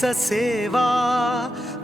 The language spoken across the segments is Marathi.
हीच सेवा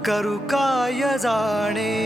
करू काय जाणे,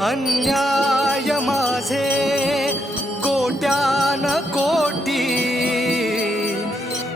अन्याय माझे कोट्यान कोटी,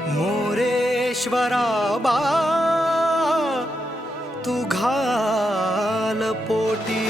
मोरेश्वरा बा तू घाल पोटी.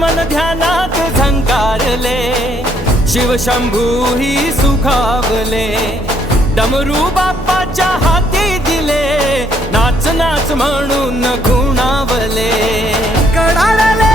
मन ध्यानात झंकारले, शिवशंभू ही सुखावले, डमरू बाप्पाच्या हाती दिले, नाच नाच म्हणून खुणावले. कडाळले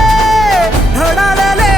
धडाळले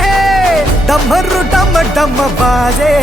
डमरू डम डम बाजे,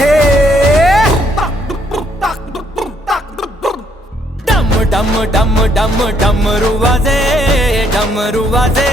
डम डम डम डम डमरू वाजे, डमरू वाजे,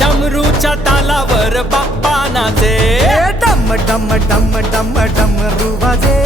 डमरूच्या तालावर बाप्पा नाचे. डम डम डम डम डमरू वाजे,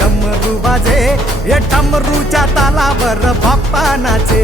डमरू वाजे, हे डमरूच्या तालावर बाप्पा नाचे.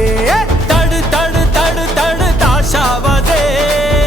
तड तड तड तड ताशा वाजे,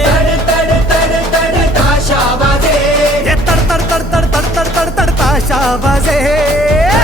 तड तड तड तड ताशा वाजे, हे तड तड तड तड तड तड तड तड ताशा वाजे,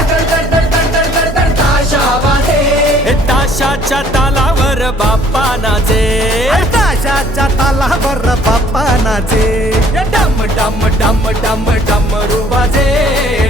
तड तड तड तड तड तड तड ताशा वाजे. ताशाच्या तालावर बाप्पा नाचे, ताशाच्या तालावर बाप्पा नाचे. डम डम डम डम डमरू वाजे,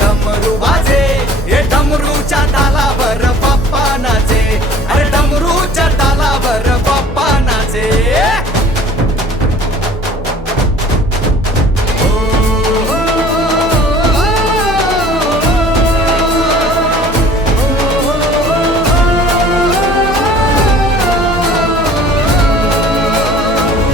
डमरू वाजे, हे डमरूच्या तालावर बाप्पा नाचे, अरे डमरूच्या तालावर बाप्पा नाचे.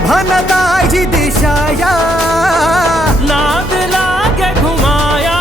भान दाजी दिशाया, नाद लागे घुमाया,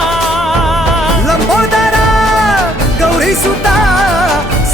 लंबोदरा गौरी सुता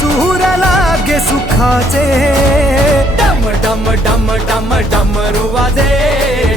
सूर लागे सुखाचे. डम डम डम डम डमरू वाजे,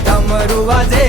डमरू वाजे,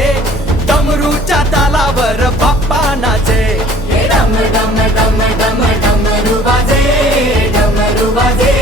डमरूच्या तालावर बाप्पा नाचे. डम डम डम डम डमरू वाजे, डमरू वाजे,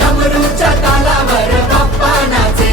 डमरूच्या तालावर बाप्पा नाचे.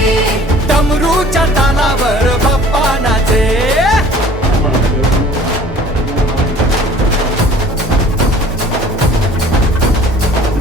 डमरूच्या तालावर बाप्पा नाचे.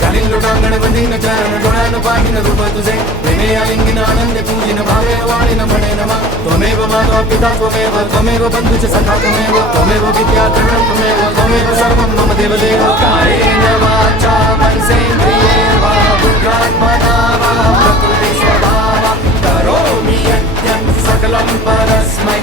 घालील लोटांगण वंदीन चरण डोळ्यानं पाहिन रूप तुझे, प्रेमे आलिंगन आनंद पूजिन भावे वाणीन म्हणे नमा. त्वमेव माता पिता त्वमेव, त्वमेव बंधुच सखा त्वमेव, त्वमेव विद्या द्रविणं त्वमेव, त्वमेव सर्वं मम देवदेव. कायेन वाचा मनसेन्द्रियेर्वा बुद्ध्यात्मना वा प्रकृति स्वभावा करोमि यद्यत् सकलं परस्मै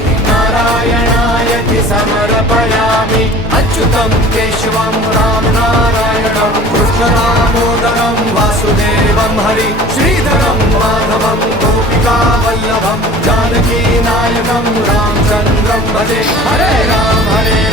नारायणायति समर्पयामि. अच्युतं केशवं राम नारायणं कृष्ण दामोदरं वासुदेवं हरि श्रीधरं माधवं गोपिका वल्लभं जानकी नायकं रामचन्द्रं भजे. हरे राम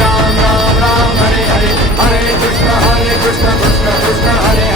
राम राम हरे हरे, हरे कृष्ण कृष्ण कृष्ण हरे